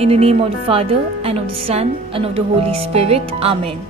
In the name of the Father, and of the Son, and of the Holy Spirit. Amen.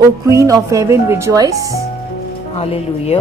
O Queen of Heaven, rejoice. Hallelujah.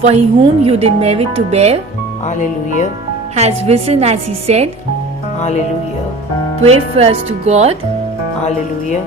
For he whom you did merit to bear Hallelujah. has risen as he said. Hallelujah. Pray for us to God. Hallelujah.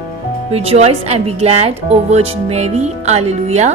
Rejoice and be glad, O Virgin Mary. Alleluia.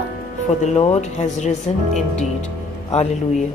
For the Lord has risen indeed. Hallelujah.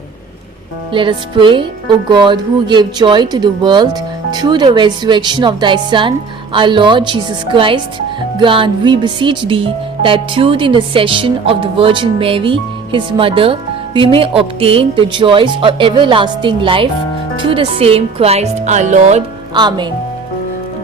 Let us pray. O God, who gave joy to the world through the resurrection of thy Son, our Lord Jesus Christ, grant, we beseech thee, that through the intercession of the Virgin Mary, his mother, we may obtain the joys of everlasting life through the same Christ our Lord. Amen.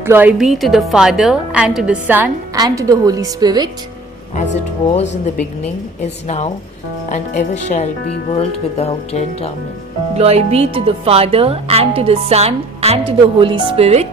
Glory be to the Father, and to the Son, and to the Holy Spirit. As it was in the beginning, is now, and ever shall be, world without end. Amen. Glory be to the Father, and to the Son, and to the Holy Spirit.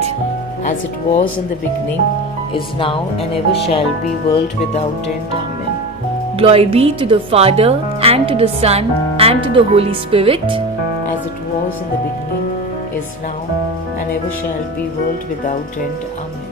As it was in the beginning, is now, and ever shall be, world without end. Amen. Glory be to the Father, and to the Son, and to the Holy Spirit. As it was in the beginning, is now, and ever shall be, world without end. Amen.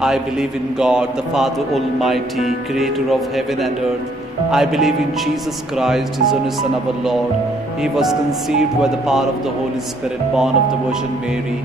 I believe in God, the Father Almighty, creator of heaven and earth. I believe in Jesus Christ, his only Son, our Lord. He was conceived by the power of the Holy Spirit, born of the Virgin Mary,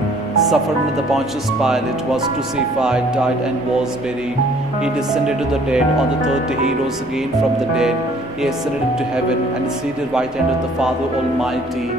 suffered under the Pontius Pilate, was crucified, died, and was buried. He descended to the dead. On the third day he rose again from the dead. He ascended into heaven and is seated at the right hand of the Father Almighty.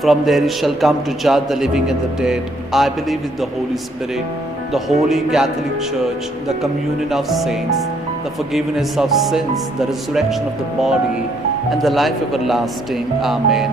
From there he shall come to judge the living and the dead. I believe in the Holy Spirit, the Holy Catholic Church, the communion of saints, the forgiveness of sins, the resurrection of the body, and the life everlasting. Amen.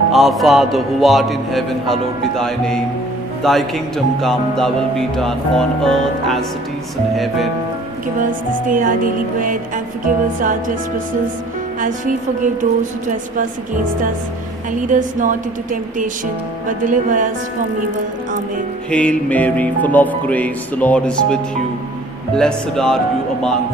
Our Father, who art in heaven, hallowed be thy name. Thy kingdom come, thy will be done on earth as it is in heaven. Give us this day our daily bread, and forgive us our trespasses, as we forgive those who trespass against us. And lead us not into temptation, but deliver us from evil. Amen. Hail Mary, full of grace, the Lord is with you. Blessed are you among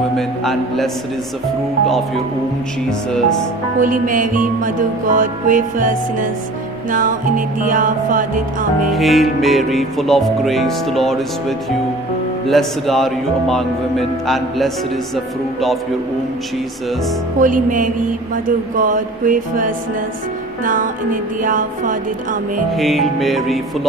women, and blessed is the fruit of your womb, Jesus. Holy Mary, Mother of God, pray for us sinners, now and at the hour of our death. Amen. Hail Mary, full of grace, the Lord is with you. Blessed are you among women, and blessed is the fruit of your womb, Jesus. Holy Mary, Mother of God, pray for us sinners, now and at the hour of our death. Amen. Hail Mary, full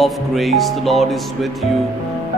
of grace, the Lord is with you.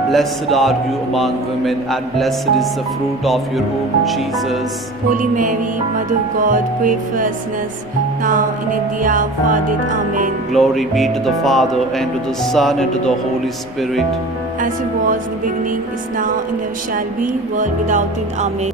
Blessed are you among women, and blessed is the fruit of your womb, Jesus. Holy Mary, Mother of God, pray for us sinners, now and at the hour of our death. Amen. Glory be to the Father, and to the Son, and to the Holy Spirit. As it was in the beginning, is now, and ever shall be, world without end. Amen.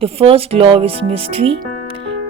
The first glorious mystery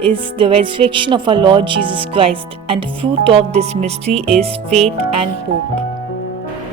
is the resurrection of our Lord Jesus Christ, and the fruit of this mystery is faith and hope.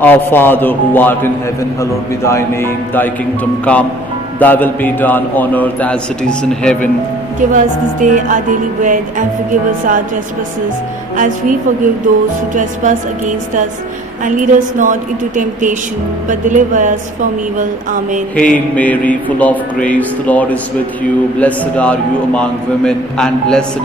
Our Father, who art in heaven, hallowed be thy name. Thy kingdom come, thy will be done on earth as it is in heaven. Give us this day our daily bread, and forgive us our trespasses, as we forgive those who trespass against us. And lead us not into temptation, but deliver us from evil. Amen. Hail Mary, full of grace, the Lord is with you. Blessed are you among women, and blessed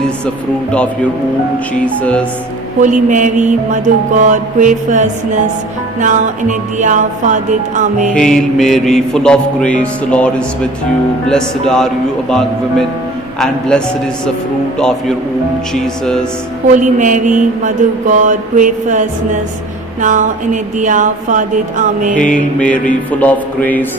is the fruit of your womb, Jesus. Holy Mary, Mother of God, pray for us sinners, now and at the hour of our death. Amen. Hail Mary, full of grace, the Lord is with you. Blessed are you among women, and blessed is the fruit of your womb, Jesus. Holy Mary, Mother of God, pray for us sinners, now and at the hour of our death. Amen. Hail Mary, full of grace,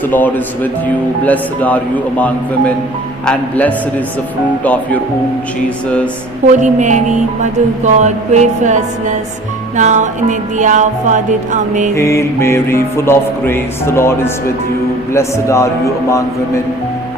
the Lord is with you. Blessed are you among women, and blessed is the fruit of your womb, Jesus. Holy Mary, Mother of God, pray for us sinners, now and at the hour of our death. Amen. Hail Mary, full of grace, the Lord is with you. Blessed are you among women,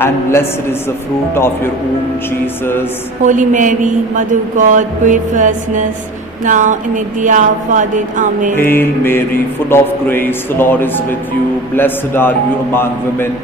and blessed is the fruit of your womb, Jesus. Holy Mary, Mother of God, pray for us sinners, now and at the hour of our death. Amen. Hail Mary, full of grace, the Lord is with you. Blessed are you among women,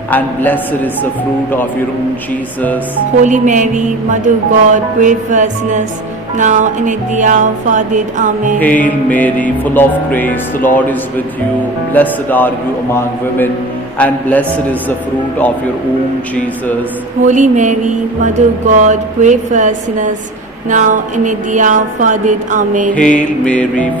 and blessed is the fruit of your womb, Jesus. Holy Mary, Mother of God, pray for us sinners, now and at the hour of our death. Amen. Hail Mary, full of grace, the Lord is with you. Blessed are you among women, and blessed is the fruit of your womb, Jesus. Holy Mary, Mother of God, pray for us sinners, now and at the hour of our death. Amen. Hail Mary,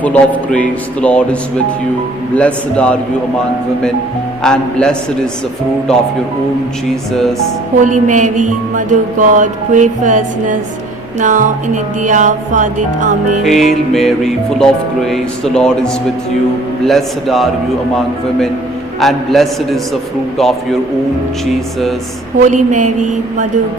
full of grace, the Lord is with you. Blessed are you among women, and blessed is the fruit of your womb, Jesus. Holy Mary, Mother of God, pray for us sinners, now and at the hour of our death. Amen. Hail Mary, full of grace, the Lord is with you. Blessed are you among women, and blessed is the fruit of your womb, Jesus. Holy Mary, Mother of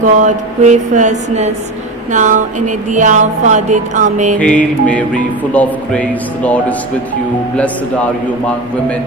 God, pray for us sinners, now and at the hour of our death. Amen. Hail Mary, full of grace, the Lord is with you. Blessed are you among women,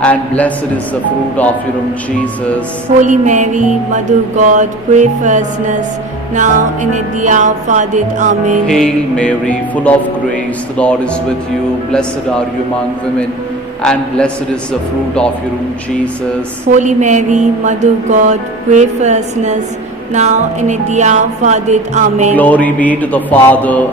and blessed is the fruit of your womb, Jesus. Holy Mary, Mother of God, pray for us sinners, now and at the hour of our death. Amen. Hail Mary, full of grace, the Lord is with you. Blessed are you among women, and blessed is the fruit of your womb, Jesus. Holy Mary, Mother of God, pray for us sinners, now and at the hour of our death. Amen. Glory be to the Father,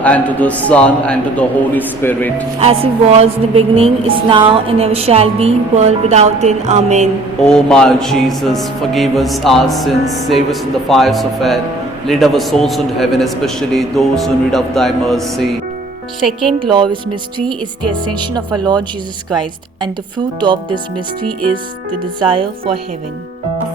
and to the Son, and to the Holy Spirit. As it was in the beginning, is now, and ever shall be, world without end. Amen. O my Jesus, forgive us our sins, save us from the fires of hell, lead our souls into heaven, especially those who need of thy mercy. Second glorious mystery is the ascension of our Lord Jesus Christ, and the fruit of this mystery is the desire for heaven. Our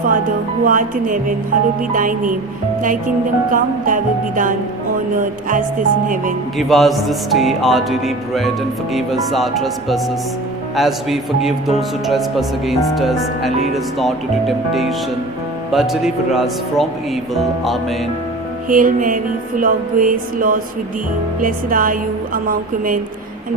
Father, who art in heaven, hallowed be thy name. Thy kingdom come, thy will be done, on earth as it is in heaven. Give us this day our daily bread, and forgive us our trespasses, as we forgive those who trespass against us. And lead us not into temptation, but deliver us from evil. Amen. Hail Mary, full of grace, the Lord is with thee. Blessed are you among women, and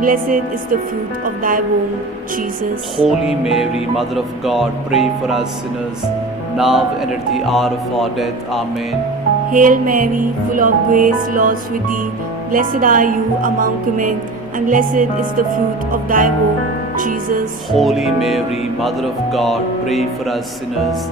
blessed is the fruit of thy womb, Jesus. Holy Mary, Mother of God, pray for us sinners, now and at the hour of our death. Amen. Hail Mary, full of grace, the Lord is with thee. Blessed are you among women, and blessed is the fruit of thy womb, Jesus. Holy Mary, Mother of God, pray for us sinners,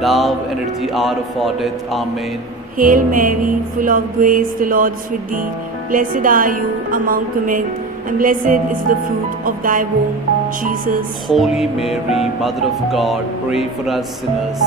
now and at the hour of our death. Amen. Hail Mary, full of grace, the Lord is with thee. Blessed are you among women, and blessed is the fruit of thy womb, Jesus. Holy Mary, Mother of God, pray for us sinners,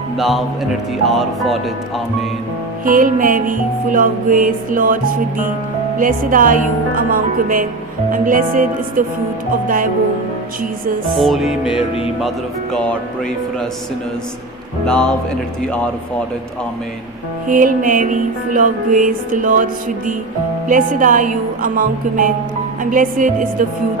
now and at the hour of our death. Amen. Hail Mary, full of grace, the Lord is with thee. Blessed are you among women, and blessed is the fruit of thy womb, Jesus. Holy Mary, Mother of God, pray for us sinners, now and at the hour of our death. Amen. Hail Mary, full of grace, the Lord is with thee. Blessed are you among women, and blessed is the fruit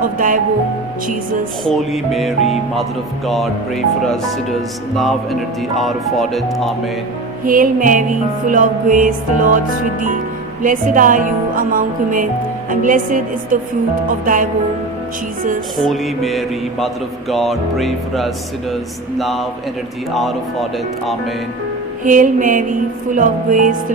of thy womb, Jesus. Holy Mary, Mother of God, pray for us sinners, now and at the hour of our death. Amen. Hail Mary, full of grace, the Lord is with thee. Blessed are you among women, and blessed is the fruit of thy womb, Jesus. Holy Mary, Mother of God, pray for us sinners, now and at the hour of our death. Amen. Hail Mary, full of grace, the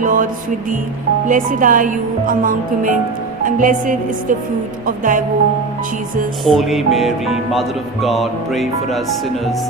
Lord is with thee. Blessed are you among women, and blessed is the fruit of thy womb, Jesus. Holy Mary, Mother of God, pray for us sinners,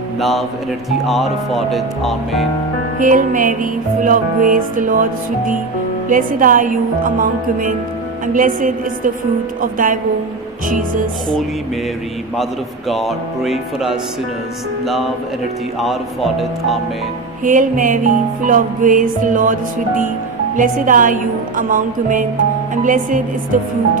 now and at the hour of our death. Amen. Hail Mary, full of grace, the Lord is with thee. Blessed are you among women, and blessed is the fruit of thy womb, Jesus. Holy Mary, Mother of God, pray for us sinners, now and at the hour of our death. Amen. Hail Mary, full of grace, the Lord is with thee. Blessed are you among women, and blessed is the fruit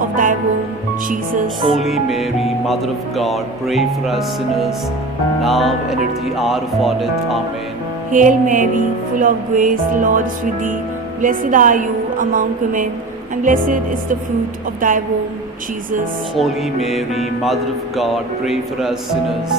of thy womb, Jesus. Holy Mary, Mother of God, pray for us sinners, now and at the hour of our death. Amen. Hail Mary, full of grace, the Lord is with thee. Blessed are you among women, and blessed is the fruit of thy womb, Jesus. Holy Mary, Mother of God, pray for us sinners,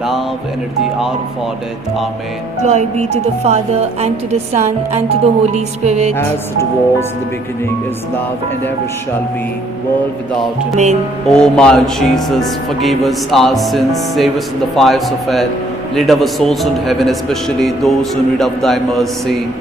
now and at the hour of our death. Amen. Glory be to the Father, and to the Son, and to the Holy Spirit. As it was in the beginning, is now, and ever shall be, world without end. Amen. O my Jesus, forgive us our sins, save us from the fires of hell, lead our souls into heaven, especially those who need of thy mercy.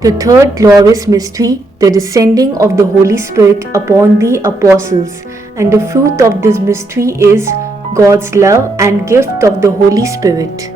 The third glorious mystery, the descending of the Holy Spirit upon the apostles, and the fruit of this mystery is God's love and gift of the Holy Spirit.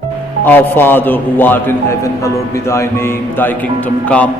Our Father, who art in heaven, hallowed be thy name. Thy kingdom come,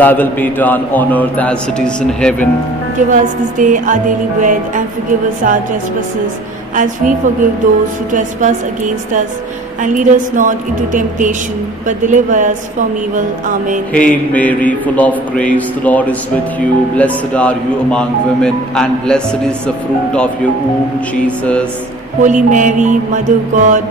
Thy will be done on earth as it is in heaven. Give us this day our daily bread, and forgive us our trespasses, as we forgive those who trespass against us. And lead us not into temptation, but deliver us from evil. Amen. Hail Mary, full of grace, the Lord is with you. Blessed are you among women, and blessed is the fruit of your womb, Jesus. Holy Mary, Mother of God,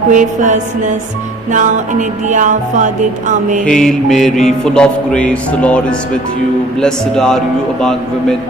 pray for us sinners, now and at the hour of our death. Amen. Hail Mary, full of grace, the Lord is with you. Blessed are you among women,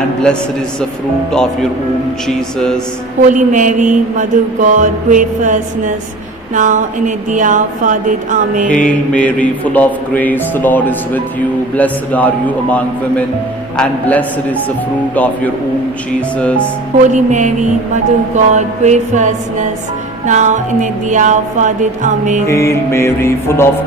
and blessed is the fruit of your womb, Jesus. Holy Mary, Mother of God, pray for us sinners, now and at the hour of our death. Amen. Hail Mary, full of grace, the Lord is with you. Blessed are you among women, and blessed is the fruit of your womb, Jesus. Holy Mary, Mother of God, pray for us sinners, now and at the hour of our death. Amen. Hail Mary, full of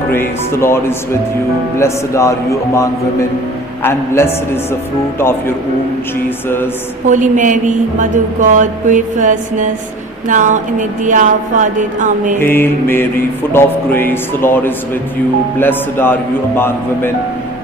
grace, the Lord is with you. Blessed are you among women, and blessed is the fruit of your womb, Jesus. Holy Mary, Mother of God, pray for us sinners, now and at the hour of our death. Amen. Hail Mary, full of grace, the Lord is with you. Blessed are you among women,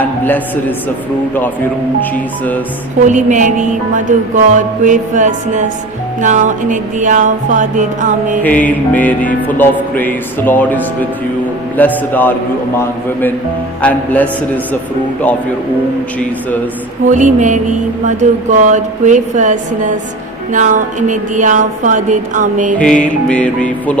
and blessed is the fruit of your womb, Jesus. Holy Mary, Mother of God, pray for us sinners, now and at the hour of our death. Amen. Hail Mary, full of grace, the Lord is with you. Blessed are you among women, and blessed is the fruit of your womb, Jesus. Holy Mary, Mother of God, pray for us sinners, now and at the hour of our death. Amen. Hail Mary, full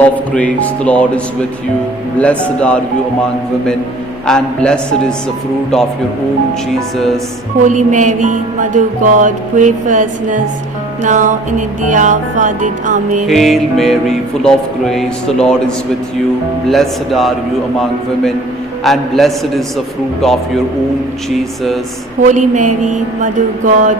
of grace, the Lord is with you. Blessed are you among women, and blessed is the fruit of your womb, Jesus. Holy Mary, Mother of God, pray for us sinners, now and at the hour of our death. Amen. Hail Mary, full of grace, the Lord is with you. Blessed are you among women, and blessed is the fruit of your womb, Jesus. Holy Mary, Mother of God,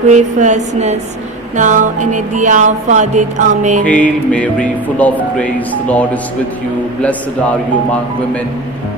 pray for us sinners, now and at the hour of our death. Amen. Hail Mary, full of grace, the Lord is with you. Blessed are you among women,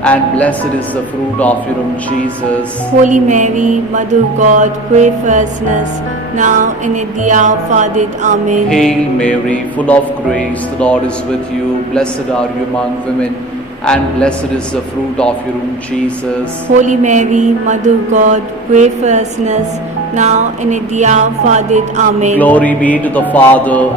and blessed is the fruit of your womb, Jesus. Holy Mary, Mother of God, pray for us sinners, now and at the hour of our death. Amen. Hail Mary, full of grace, the Lord is with you. Blessed are you among women, and blessed is the fruit of your womb, Jesus. Holy Mary, Mother of God, pray for us sinners, now and at the hour of our death. Amen. Glory be to the Father,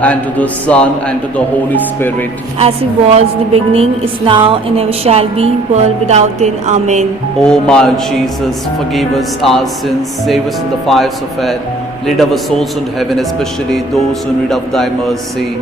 and to the Son, and to the Holy Spirit. As it was in the beginning, is now, and ever shall be, world without end. Amen. O my Jesus, forgive us our sins, save us from the fires of hell, lead our souls into heaven, especially those who need of thy mercy.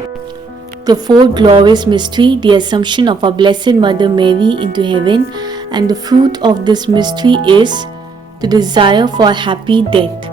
The fourth glorious mystery, the Assumption of our Blessed Mother Mary into heaven, and the fruit of this mystery is the desire for a happy death.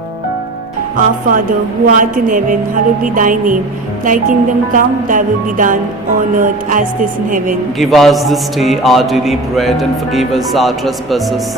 Our Father, who art in heaven, hallowed be thy name. Thy kingdom come, thy will be done, on earth as it is in heaven. Give us this day our daily bread, and forgive us our trespasses,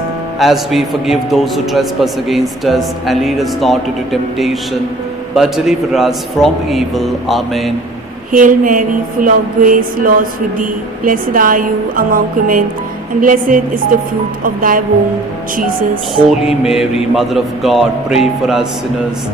as we forgive those who trespass against us. And lead us not into temptation, but deliver us from evil. Amen. Hail Mary, full of grace, the Lord is with thee. Blessed are you among women, and blessed is the fruit of thy womb, Jesus. Holy Mary, Mother of God, pray for us sinners,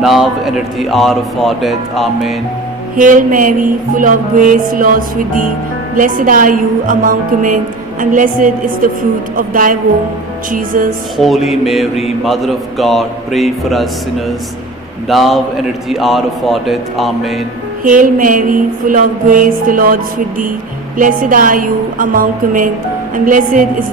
now and at the hour of our death. Amen. Hail Mary, full of grace, the Lord is with thee. Blessed are you among women, and blessed is the fruit of thy womb, Jesus. Holy Mary, Mother of God, pray for us sinners, now and at the hour of our death. Amen. Hail Mary, full of grace, the Lord is with thee. Blessed are you among women, and blessed is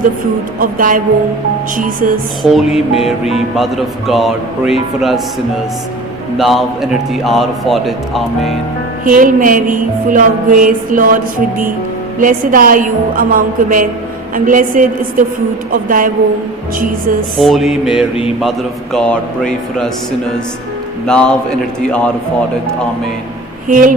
the fruit of thy womb, Jesus. Holy Mary, Mother of God, pray for us sinners, now and at the hour of our death. Amen. Hail Mary, full of grace, the Lord is with thee. Blessed are you among women, and blessed is the fruit of thy womb, Jesus. Holy Mary, Mother of God, pray for us sinners, now and at the hour of our death. Amen. Hail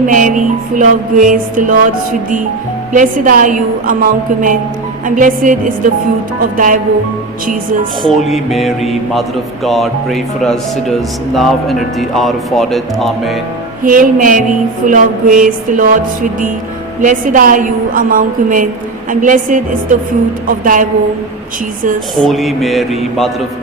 Mary, full of grace, the Lord is with thee. Blessed are you among women, and blessed is the fruit of thy womb, Jesus. Holy Mary, Mother of God, pray for us sinners, now and at the hour of our death. Amen. Hail Mary, full of grace, the Lord is with thee. Blessed are you among women, and blessed is the fruit of thy womb, Jesus. Holy Mary, Mother of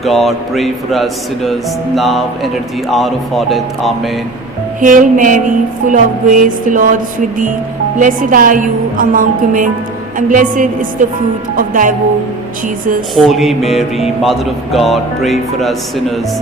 God, pray for us sinners, now and at the hour of our death. Amen. Hail Mary, full of grace, the Lord is with thee. Blessed are you among women, and blessed is the fruit of thy womb, Jesus. Holy Mary, Mother of God, pray for us sinners,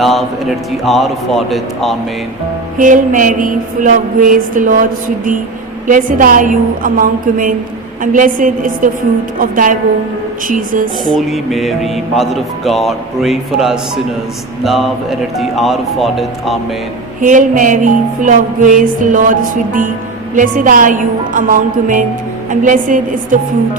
now and at the hour of our death. Amen. Hail Mary, full of grace, the Lord is with thee. Blessed are you among women, and blessed is the fruit of thy womb, Jesus. Holy Mary, Mother of God, pray for us sinners, now and at the hour of our death. Amen. Hail Mary, full of grace, the Lord is with thee. Blessed are you among women, and blessed is the fruit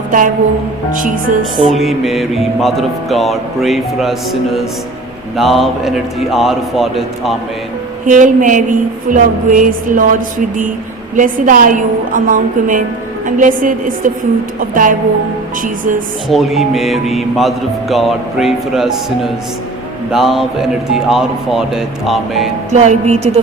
of thy womb, Jesus. Holy Mary, Mother of God, pray for us sinners, now and at the hour of our death. Amen. Hail Mary, full of grace, the Lord is with thee. Blessed are you among women, and blessed is the fruit of thy womb, Jesus. Holy Mary, Mother of God, pray for us sinners, now and at the hour of our death. Amen. Glory be to the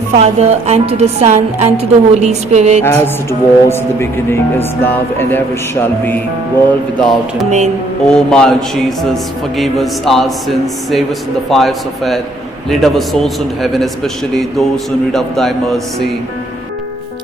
Father, and to the Son, and to the Holy Spirit. As it was in the beginning, is now, and ever shall be, world without end. Amen. O my Jesus, forgive us our sins, save us from the fires of hell, lead our souls into heaven, especially those who need of thy mercy.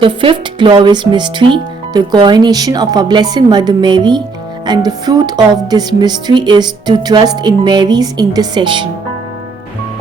The fifth glorious mystery, the coronation of our Blessed Mother Mary, and the fruit of this mystery is to trust in Mary's intercession.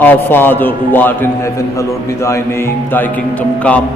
Our Father who art in heaven, hallowed be thy name. Thy kingdom come,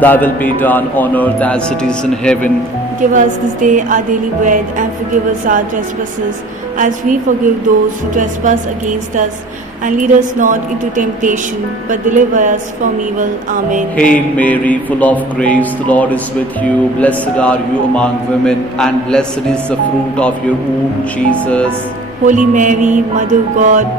thy will be done on earth as it is in heaven. Give us this day our daily bread, and forgive us our trespasses, as we forgive those who trespass against us. And lead us not into temptation, but deliver us from evil. Amen. Hail Mary, full of grace, the Lord is with you. Blessed are you among women, and blessed is the fruit of your womb, Jesus. Holy Mary, Mother of God,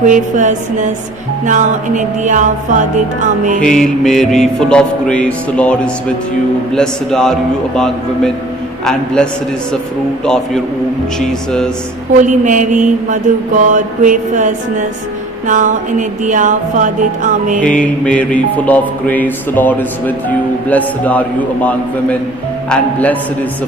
pray for us sinners, now and at the hour of our death. Amen. Hail Mary, full of grace, the Lord is with you. Blessed are you among women, and blessed is the fruit of your womb, Jesus. Holy Mary, Mother of God, pray for us sinners, now and at the hour of our death. Amen. Hail Mary, full of grace, the Lord is with you. Blessed are you among women, and blessed is the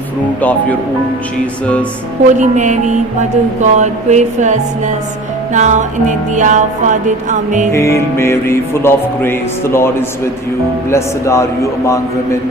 fruit of your womb, Jesus. Holy Mary, Mother of God, pray for us sinners, now and at the hour of our death. Amen. Hail Mary, full of grace, the Lord is with you. Blessed are you among women,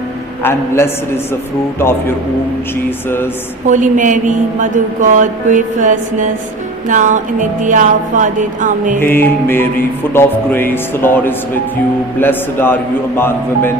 and blessed is the fruit of your womb, Jesus. Holy Mary, Mother of God, pray for us sinners, now and at the hour of our death. Amen. Hail Mary, full of grace, the Lord is with you. Blessed are you among women,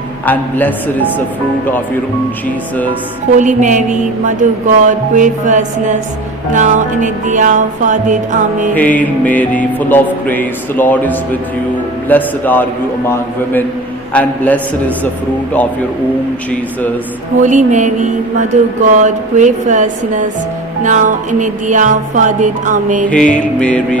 and blessed is the fruit of your womb, Jesus. Holy Mary, Mother of God, pray for us sinners, now and at the hour of our death. Amen. Hail Mary, full of grace, the Lord is with you. Blessed are you among women, and blessed is the fruit of your womb, Jesus. Holy Mary, Mother of God, pray for us sinners, now and at the hour of our death. Amen. Hail Mary,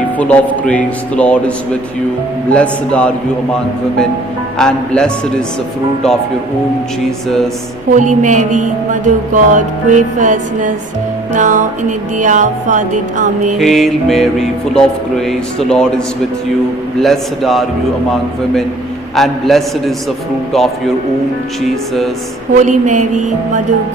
full of grace, the Lord is with you. Blessed are you among women, and blessed is the fruit of your womb, Jesus. Holy Mary, Mother of God, pray for us sinners, now and at the hour of our death. Amen. Hail Mary, full of grace, the Lord is with you. Blessed are you among women, and blessed is the fruit of your womb, Jesus. Holy Mary, Mother of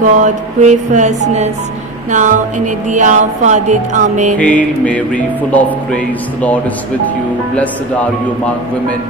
God, pray for us sinners, now and at the hour of our death. Amen. Hail Mary, full of grace, the Lord is with you. Blessed are you among women,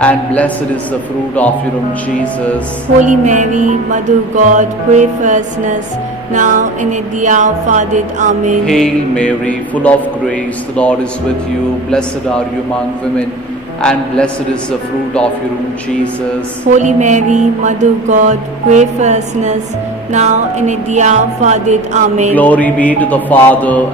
and blessed is the fruit of your womb, Jesus. Holy Mary, Mother of God, pray for us sinners, now and at the hour of our death. Amen. Hail Mary, full of grace, the Lord is with you. Blessed are you among women, and blessed is the fruit of your womb, Jesus. Holy Mary, Mother of God, pray for us sinners, now and at the hour of our death. Amen. Glory be to the Father,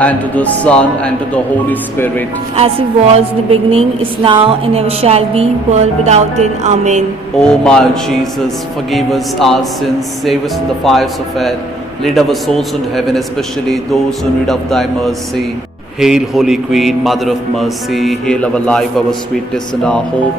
and to the Son, and to the Holy Spirit. As it was in the beginning, is now, and ever shall be, world without end. Amen. O my Jesus, forgive us our sins, save us from the fires of hell, lead our souls into heaven, especially those who need of thy mercy. Hail, Holy Queen, Mother of Mercy, hail our life, our sweetness, and our hope.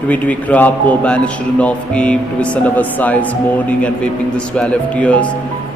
To we cry, poor banished children of Eve, to we send our sighs, mourning and weeping this valley of tears.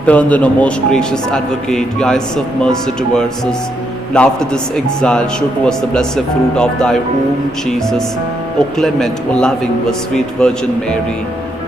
Turn then, O most gracious Advocate, your eyes of mercy towards us. And after this exile, show to us the blessed fruit of thy womb, Jesus. O clement, O loving, O sweet Virgin Mary,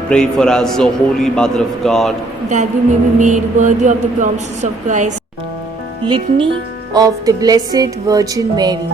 pray for us, O Holy Mother of God, that we may be made worthy of the promises of Christ. Litany of the Blessed Virgin Mary.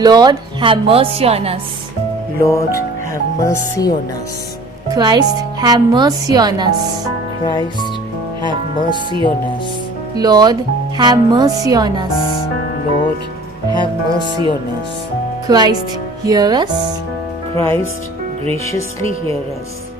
Lord, have mercy on us. Lord, have mercy on us. Christ, have mercy on us. Christ, have mercy on us. Lord, have mercy on us. Lord, have mercy on us. Christ, hear us. Christ, graciously hear us.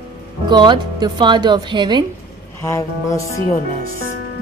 God, the Father of heaven, Have mercy on us.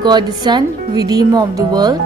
God the Son, Redeemer of the world,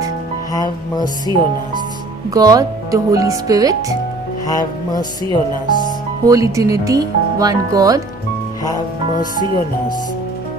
Have mercy on us. God, the Holy Spirit, Have mercy on us. Holy Trinity, one God, Have mercy on us.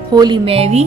Holy Mary,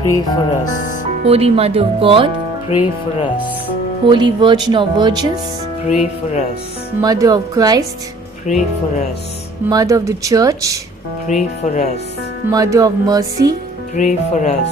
Pray for us. Holy Mother of God, Pray for us. Holy Virgin of Virgins, Pray for us. Mother of Christ, Pray for us. Mother of the Church, Pray for us. Mother of Mercy, Pray for us.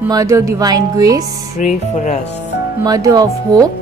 Mother of Divine Grace, Pray for us. Mother of Hope,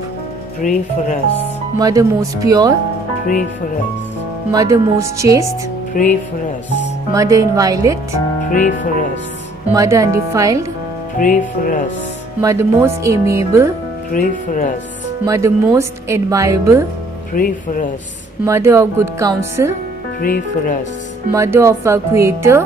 Pray for us. Mother most pure, Pray for us. Mother most chaste, Pray for us. Mother inviolate, Pray for us. Mother undefiled, Pray for us. Mother most amiable, Pray for us. Mother most admirable, Pray for us. Mother of good counsel, Pray for us. Mother of our Creator,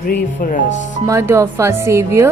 Pray for us. Mother of our Savior,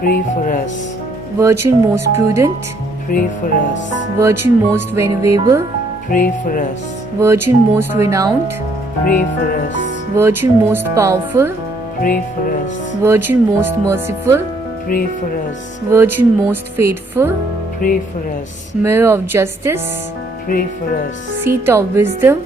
Pray for us. Virgin most prudent, Pray for us. Virgin most venerable, Pray for us. Virgin most renowned, Pray for us. Virgin most powerful, Pray for us. Virgin most merciful, Pray for us. Virgin most faithful, Pray for us. Mirror of justice, Pray for us. Seat of wisdom,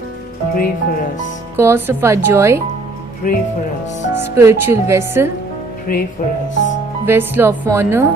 Pray for us. Cause of our joy, Pray for us. Spiritual vessel, Pray for us. Vessel of honor,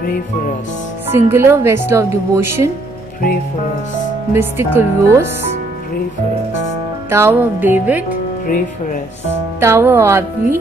Pray for us. Singular vessel of devotion, Pray for us. Mystical rose, Pray for us. Tower of David, Pray for us. Tower of Ivy,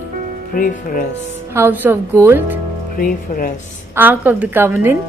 Pray for us. House of Gold, Pray for us. Ark of the Covenant,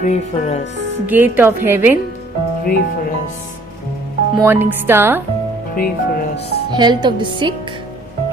Pray for us. Gate of Heaven, Pray for us. Morning Star, Pray for us. Health of the sick,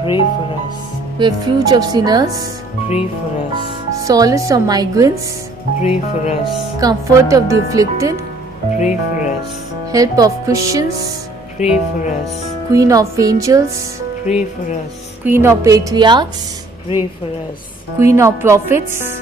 Pray for us. Refuge of sinners, Pray for us. Solace of migrants, Pray for us. Comfort of the afflicted, Pray for us. Help of Christians, Pray for us. Queen of angels, Pray for us. Queen of patriarchs, Pray for us. Queen of prophets,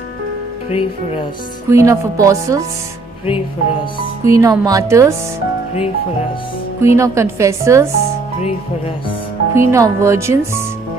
Pray for us. Queen of apostles, Pray for us. Queen of martyrs, Pray for us. Queen of confessors, Pray for us. Queen of virgins,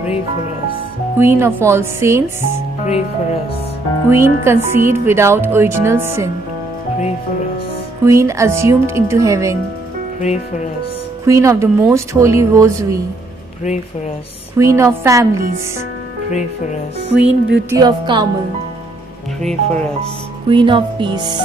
Pray for us. Queen of all saints, Pray for us. Queen conceived without original sin, Pray for us. Queen assumed into heaven, Pray for us. Queen of the most holy rosary, Pray for us. Queen of families, Pray for us. Queen beauty of Carmel, Pray for us. Queen of peace,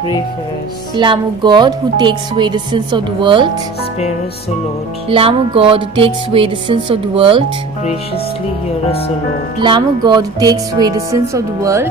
Pray for us. Lamb of God who takes away the sins of the world, Spare us, O Lord. Lamb of God who takes away the sins of the world, Graciously hear us, O Lord. Lamb of God who takes away the sins of the world,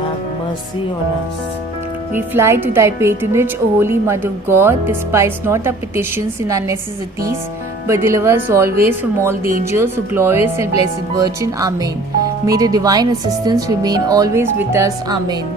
Have mercy on us. we fly to thy patronage, O Holy Mother of God. Despise not our petitions in our necessities, but deliver us always from all dangers, O glorious and blessed Virgin. Amen. May the divine assistance remain always with us. Amen.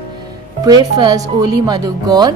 Pray for us, Holy Mother of God,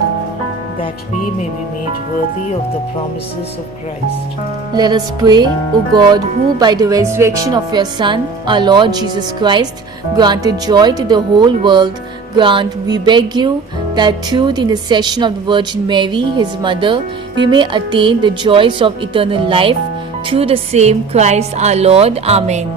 that we may be made worthy of the promises of Christ. Let us pray, O God, who by the resurrection of your Son, our Lord Jesus Christ, granted joy to the whole world, grant, we beg you, that through the intercession of the Virgin Mary, his mother, we may attain the joys of eternal life, through the same Christ our Lord. Amen.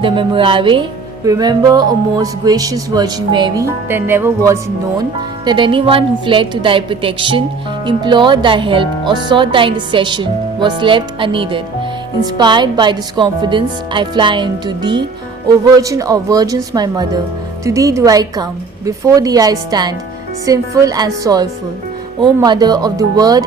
The Memorare. Remember, O most gracious Virgin Mary, that never was it known that anyone who fled to thy protection, implored thy help, or sought thy intercession was left unneeded. Inspired by this confidence, I fly unto thee, O Virgin of Virgins, my Mother. To thee do I come, before thee I stand, sinful and sorrowful. O Mother of the Word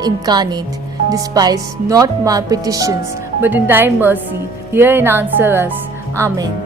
incarnate, despise not my petitions, but in thy mercy hear and answer us. Amen.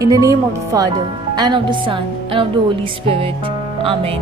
In the name of the Father, and of the Son, and of the Holy Spirit. Amen.